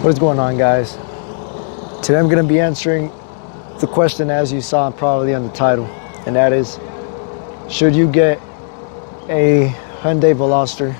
What is going on, guys? Today I'm going to be answering the question as you saw probably on the title, and that is, should you get a Hyundai Veloster?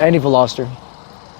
Any Veloster,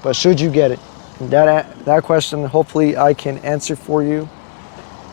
but should you get it? And that question, hopefully I can answer for you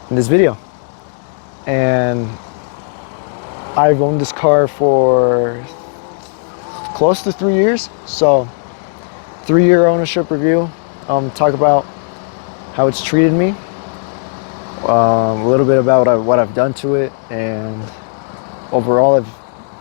in this video. And I've owned this car for close to 3 years, so 3-year ownership review. Talk about how it's treated me, a little bit about what I've done to it, and overall, if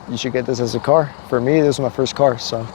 you should get this as a car. For me, this is my first car, so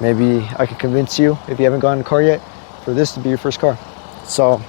maybe I can convince you, if you haven't gotten a car yet, for this to be your first car. So,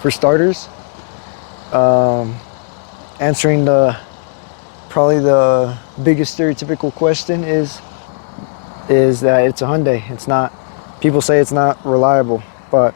for starters, answering probably the biggest stereotypical question is that it's a Hyundai. It's not. People say it's not reliable, but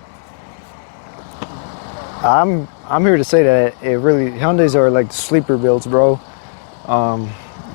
I'm here to say that Hyundais are like sleeper builds, bro.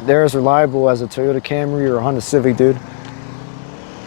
They're as reliable as a Toyota Camry or a Honda Civic, dude.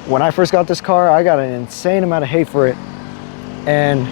When I first got this car, I got an insane amount of hate for it, and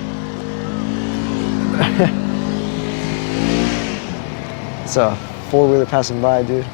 it's a four-wheeler passing by, dude.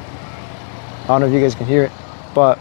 I don't know if you guys can hear it, but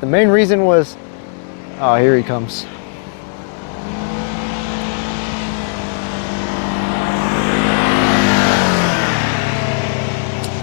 the main reason was, oh, here he comes.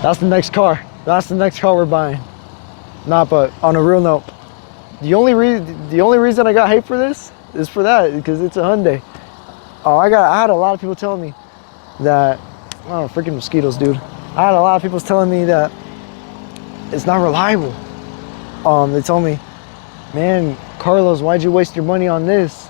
That's the next car. That's the next car we're buying. Nah, but on a real note, the only reason I got hate for this is for that, because it's a Hyundai. Oh, I had a lot of people telling me that, oh, freaking mosquitoes, dude. I had a lot of people telling me that it's not reliable. They told me, man, Carlos, why'd you waste your money on this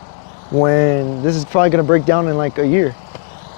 when this is probably gonna break down in like a year?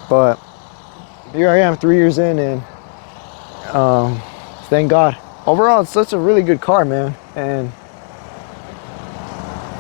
But here I am, 3 years in, and thank God. Overall, it's such a really good car, man. And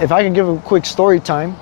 if I can give a quick story time,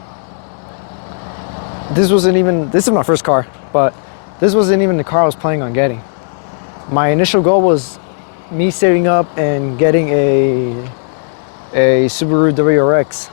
this is my first car, but this wasn't even the car I was planning on getting. My initial goal was me saving up and getting a Subaru WRX,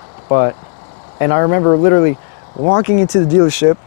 and I remember literally walking into the dealership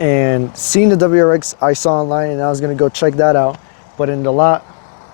and seeing the WRX I saw online, and I was gonna go check that out. But in the lot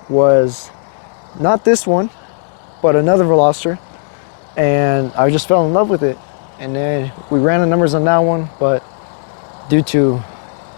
was not this one, but another Veloster, and I just fell in love with it. And then we ran the numbers on that one, but due to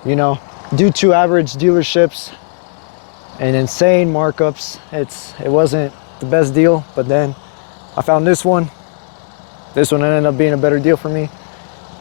average dealerships and insane markups, it wasn't the best deal. But then I found this one. This one ended up being a better deal for me,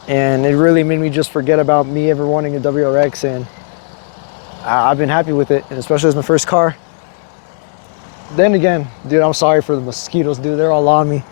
and it really made me just forget about me ever wanting a WRX, and I've been happy with it, and especially as my first car. Then again, dude, I'm sorry for the mosquitoes, dude. They're all on me.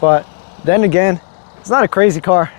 But then again, it's not a crazy car,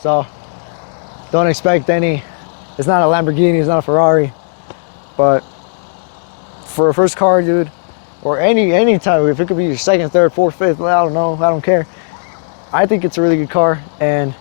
so don't expect any. It's not a Lamborghini, it's not a Ferrari, but for a first car, dude, or any time, if it could be your second, third, fourth, fifth, I don't know, I don't care. I think it's a really good car, and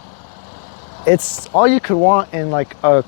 it's all you could want in like an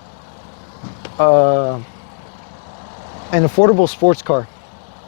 affordable sports car.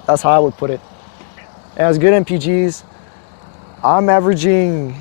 That's how I would put it. It has good MPGs. I'm averaging,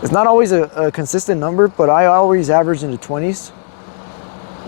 it's not always a consistent number, but I always average in the 20s.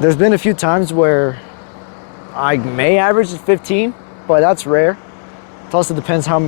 There's been a few times where I may average 15, but that's rare. It also depends how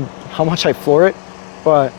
much I floor it. But,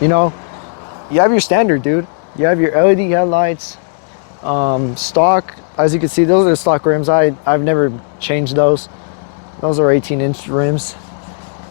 you have your standard, dude. You have your LED headlights, stock. As you can see, those are the stock rims. I've never changed those. Those are 18-inch rims.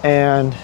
And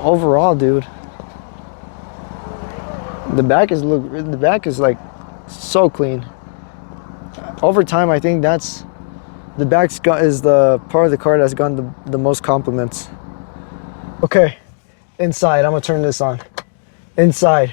overall, dude, the back is like so clean. Over time, I think the back is the part of the car that's gotten the most compliments. Okay, inside, I'm gonna turn this on. Inside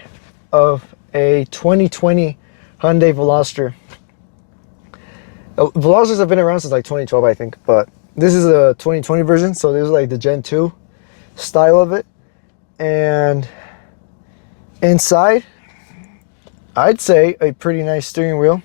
of a 2020 Hyundai Veloster. Velosters have been around since like 2012, I think, but this is a 2020 version, so this is like the Gen 2 style of it. And inside, I'd say a pretty nice steering wheel.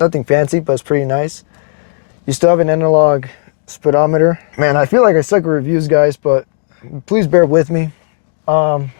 Nothing fancy, but it's pretty nice. You still have an analog speedometer. Man, I feel like I suck at reviews, guys, but please bear with me. It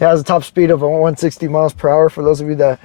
has a top speed of 160 miles per hour for those of you that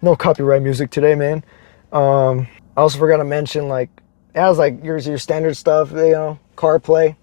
no copyright music today, man. I also forgot to mention, like, it has like your standard stuff, you know, CarPlay.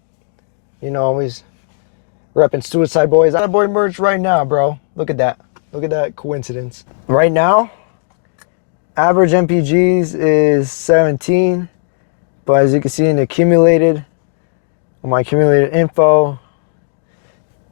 You know, always repping Suicide Boys. Suicide Boy merch right now, bro. Look at that. Look at that coincidence. Right now, average MPGs is 17, but as you can see in the accumulated, on my accumulated info,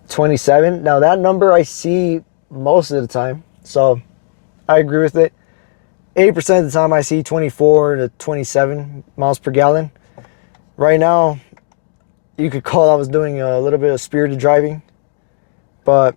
27. Now that number I see most of the time, so I agree with it. 80% of the time I see 24 to 27 miles per gallon. Right now, you could call I was doing a little bit of spirited driving, but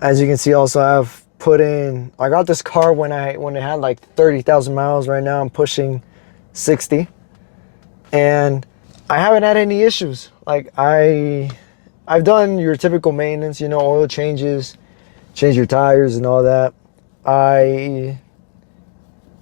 as you can see, also I've put in, I got this car when it had like 30,000 miles. Right now I'm pushing 60, and I haven't had any issues. Like I've done your typical maintenance, you know, oil changes, change your tires and all that.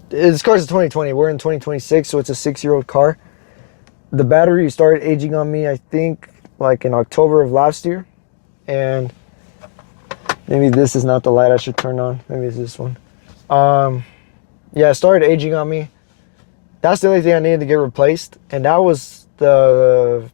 This car's a 2020. We're in 2026, so it's a 6-year-old car. The battery started aging on me, I think, like in October of last year. And maybe this is not the light I should turn on. Maybe it's this one. Yeah, it started aging on me. That's the only thing I needed to get replaced. And that was the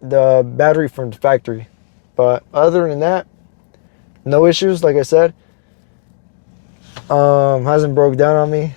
battery from the factory. But other than that, no issues, like I said. Hasn't broke down on me,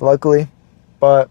luckily. But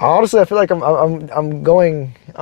honestly, I feel like I'm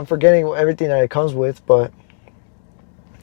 forgetting everything that it comes with. But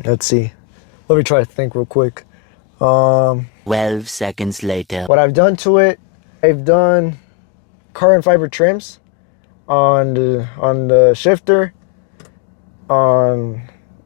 let's see. Let me try to think real quick. 12 seconds later. What I've done to it, I've done carbon fiber trims on the shifter, on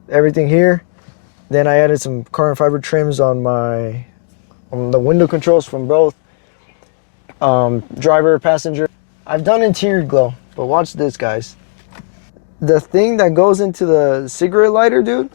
everything here. Then I added some carbon fiber trims on the window controls from both driver, passenger. I've done interior glow, but watch this, guys. The thing that goes into the cigarette lighter, dude,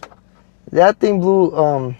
that thing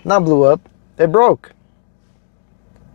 not blew up, it broke.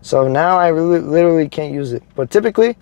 So now I literally can't use it. But typically,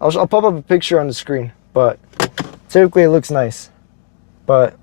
I'll pop up a picture on the screen, but typically it looks nice. But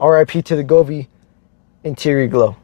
RIP to the Govee interior glow.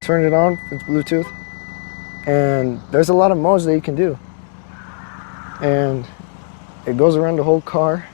Turn it on with Bluetooth, and there's a lot of modes that you can do. And it goes around the whole car.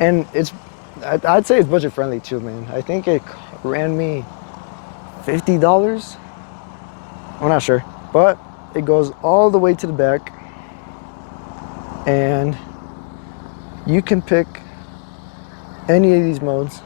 And I'd say it's budget friendly too, man. I think it ran me $50. I'm not sure, but it goes all the way to the back, and you can pick any of these modes.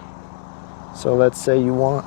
So let's say you want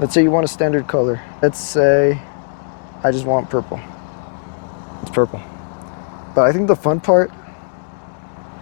a standard color. Let's say I just want purple. It's purple. But I think the fun part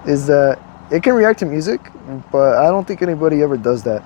is that it can react to music, but I don't think anybody ever does that.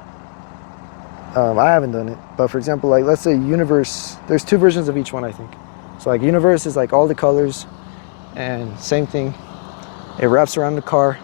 I haven't done it. But for example, like let's say Universe, there's 2 versions of each one, I think. So like Universe is like all the colors, and same thing. It wraps around the car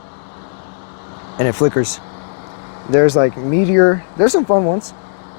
and it flickers. There's like Meteor. There's some fun ones.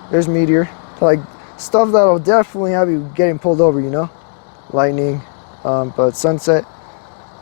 There's Meteor. Like stuff that'll definitely have you getting pulled over, you know? Lightning. But Sunset.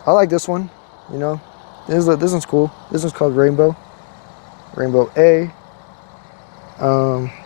I like this one, you know? This one's cool. This one's called Rainbow. Rainbow A.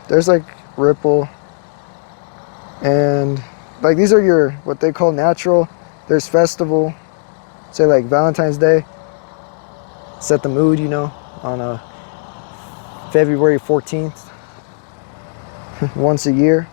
There's like Ripple. And like these are your, what they call natural. There's Festival. Say like Valentine's Day. Set the mood, you know, on February 14th. Once a year.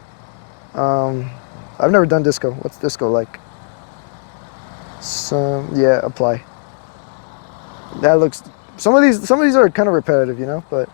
I've never done disco. What's disco like? Yeah, apply. That looks, some of these are kind of repetitive, you know, but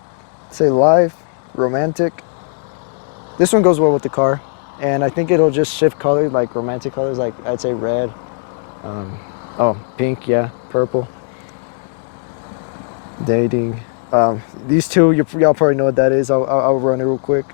say live, romantic. This one goes well with the car, and I think it'll just shift colors, like romantic colors, like I'd say red. Pink, yeah, purple. Dating. These two, y'all probably know what that is. I'll run it real quick.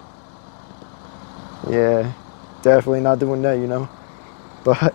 Yeah, definitely not doing that, you know. But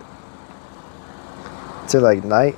to like night,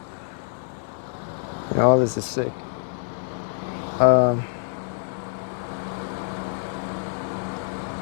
you know, all this is sick. But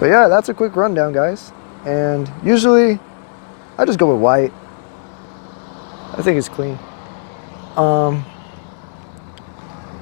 yeah, that's a quick rundown, guys. And usually, I just go with white. I think it's clean.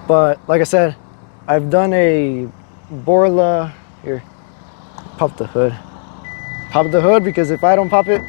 But like I said, I've done a Borla. Here, pop the hood. Pop the hood, because if I don't pop it,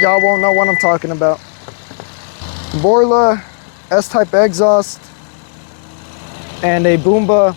y'all won't know what I'm talking about. Borla S-type exhaust and a Boomba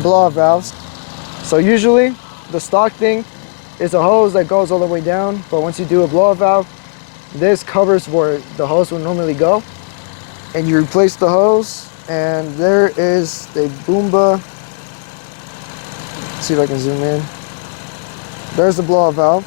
blow-off valves. So usually the stock thing is a hose that goes all the way down, but once you do a blow-off valve, this covers where the hose would normally go, and you replace the hose, and there is a Boomba. Let's see if I can zoom in. There's the blow-off valve.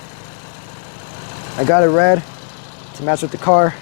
I got it red to match with the car,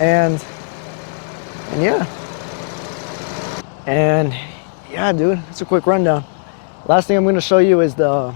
and yeah. And yeah, dude, it's a quick rundown. Last thing I'm gonna show you is the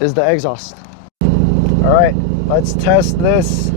exhaust. All right, let's test this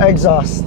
exhaust.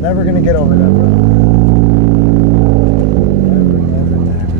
Never gonna get over that, bro. Never, never, never.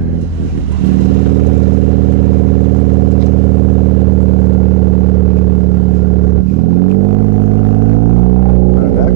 Run it back.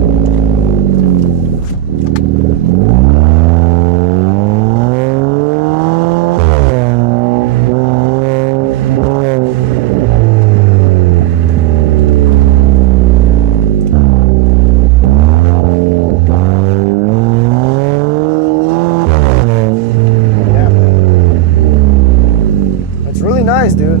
Nice, dude.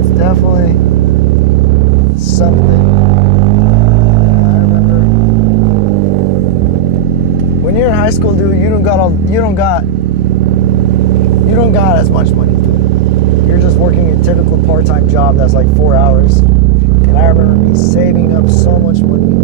It's definitely something. I remember when you're in high school, dude, you don't got as much money, dude. You're just working a typical part-time job that's like 4 hours. And I remember me saving up so much money.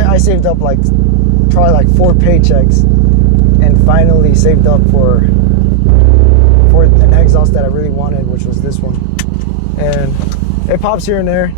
I saved up like probably like 4 paychecks, and finally saved up for an exhaust that I really wanted, which was this one. And it pops here and there,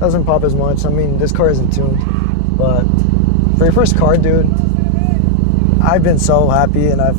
doesn't pop as much. I mean, this car isn't tuned, but for your first car, dude, I've been so happy, and I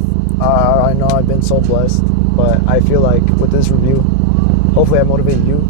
know I've been so blessed. But I feel like with this review, hopefully I motivated you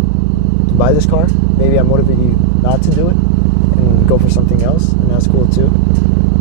to buy this car. Maybe I motivated you not to do it and go for something else, and that's cool too.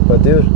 But dude,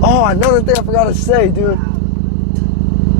oh, another thing I forgot to say, dude.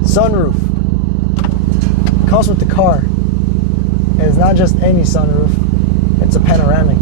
Sunroof comes with the car, and it's not just any sunroof, it's a panoramic,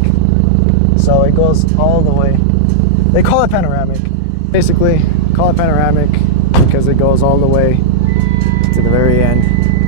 so it goes all the way. They call it panoramic, basically call it panoramic because it goes all the way to the very end.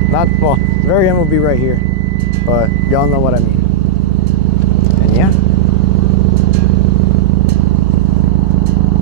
Not, well, the very end will be right here, but y'all know what I mean. And yeah,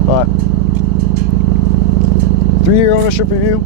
but 3-year ownership review.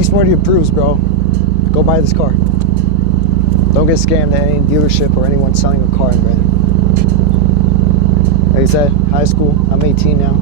Smarty approves, bro. Go buy this car. Don't get scammed at any dealership or anyone selling a car in Brandon. Like I said, high school. I'm 18 now,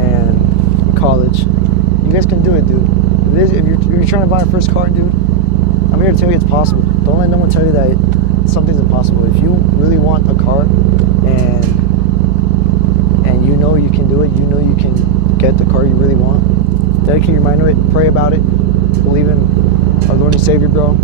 and in college. You guys can do it, dude. If you're trying to buy a first car, dude, I'm here to tell you it's possible. Don't let no one tell you that something's impossible. If you really want a car, and you know you can do it, you know you can get the car you really want. Dedicate your mind to it. Pray about it. Believe in our Lord and Savior, bro.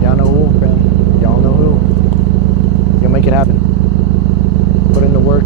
Y'all know who, man. Y'all know who. You'll make it happen. Put in the work.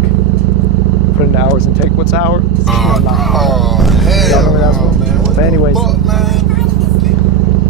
Put in the hours and take what's ours. Y'all remember that one? But anyways,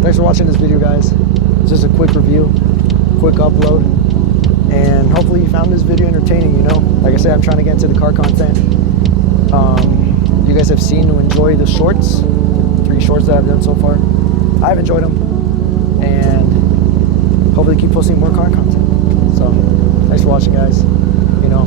thanks for watching this video, guys. It's just a quick review, quick upload, and hopefully you found this video entertaining. You know, like I said, I'm trying to get into the car content. You guys have seen to enjoy the shorts, 3 shorts that I've done so far. I've enjoyed them, and hopefully keep posting more car content. So thanks for watching, guys. You know,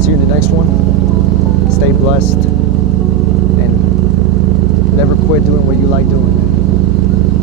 see you in the next one. Stay blessed, and never quit doing what you like doing.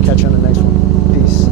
Catch you on the next one. Peace.